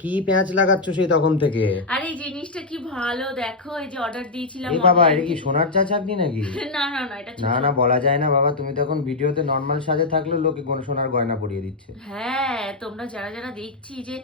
কি পেঁয়াজ লাগাচ্ছ সেই তখন থেকে? আরে এই জিনিসটা কি ভালো, দেখো এই যে অর্ডার দিয়েছিলাম এ বাবা, online এটা কি থেকে। সোনার চা চাকনি নাকি? না না না, এটা না ছোট। না, বলা যায় না বাবা, তুমি তখন ভিডিওতে নর্মাল সাজে থাকলেও লোকে কোনো সোনার গয়না পরিয়ে দিচ্ছে। হ্যাঁ, তোমরা যারা যারা দেখছি যে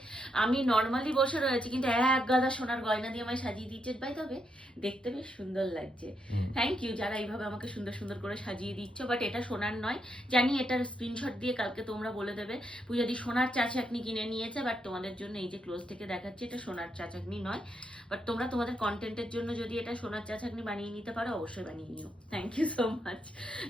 আমি নর্মালি বসে রয়েছি, কিন্তু এক গাদা সোনার গয়না দিয়ে আমায় সাজিয়ে দিচ্ছে, বাই তবে দেখতে বেশ সুন্দর লাগছে। থ্যাংক ইউ যারা এইভাবে আমাকে সুন্দর সুন্দর করে সাজিয়ে দিচ্ছ। বাট এটা সোনার নয়, জানি এটার স্ক্রিনশট দিয়ে কালকে তোমরা বলে দেবে পূজাদি সোনার চা চাকনি কিনে নিয়েছে। বাট তোমাদের জন্য এই যে ক্লোজ থেকে দেখাচ্ছি, এটা সোনার চা চাকনি নয়। বাট তোমরা তোমাদের কন্টেন্টের জন্য যদি এটা সোনার চা চাকনি বানিয়ে নিতে পারো, অবশ্যই বানিয়ে নিও। Thank you so much.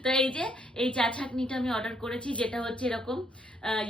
তো এই যে এই চা ছাকনিটা আমি অর্ডার করেছি, যেটা হচ্ছে এরকম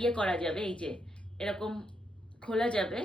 ইয়ে করা যাবে, এই যে এরকম খোলা যাবে।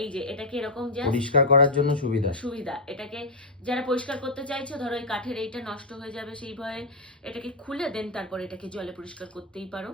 এই যে এটাকে এরকম জাস্ট পরিষ্কার করার জন্য সুবিধা। সুবিধা, এটাকে যারা পরিষ্কার করতে চাইছো, ধরো এই কাঠের এইটা নষ্ট হয়ে যাবে সেই ভয়ে এটাকে খুলে দেন, তারপর এটাকে জলে পরিষ্কার করতেই পারো।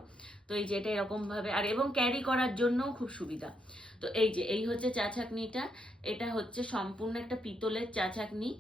তো এই যে এটা এরকম ভাবে, আর এবং ক্যারি করার জন্যও খুব সুবিধা। তো এই যে এই হচ্ছে চা ছাকনিটা। এটা হচ্ছে সম্পূর্ণ একটা পিতলের চা ছাকনি।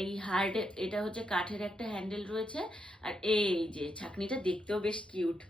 এই হার্ড, এটা হচ্ছে কাঠের একটা হ্যান্ডেল রয়েছে। আর এই যে ছাকনিটা দেখতেও বেশ কিউট।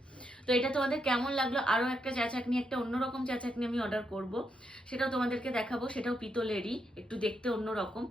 তো এটা তোমাদের কেমন লাগলো? আরো একটা চা ছাকনি, একটা অন্যরকম চা ছাকনি আমি অর্ডার করব, সেটাও তোমাদেরকে দেখাবো। সেটাও পিতলেরই, একটু দেখতে অন্যরকম।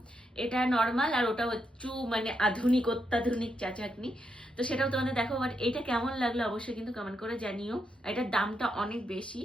এটা নর্মাল, আর ওটা হচ্ছে মানে আধুনিক, অত্যাধুনিক চা ছাকনি। তো সেটাও তোমাদের দেখাবো। বাট এটা কেমন লাগলো অবশ্যই কিন্তু কমেন্ট করে জানিও। আর এটার দামটা অনেক বেশি,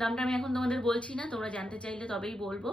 দামটা আমি এখন তোমাদের বলছি না, তোমরা জানতে চাইলে তবেই বলবো।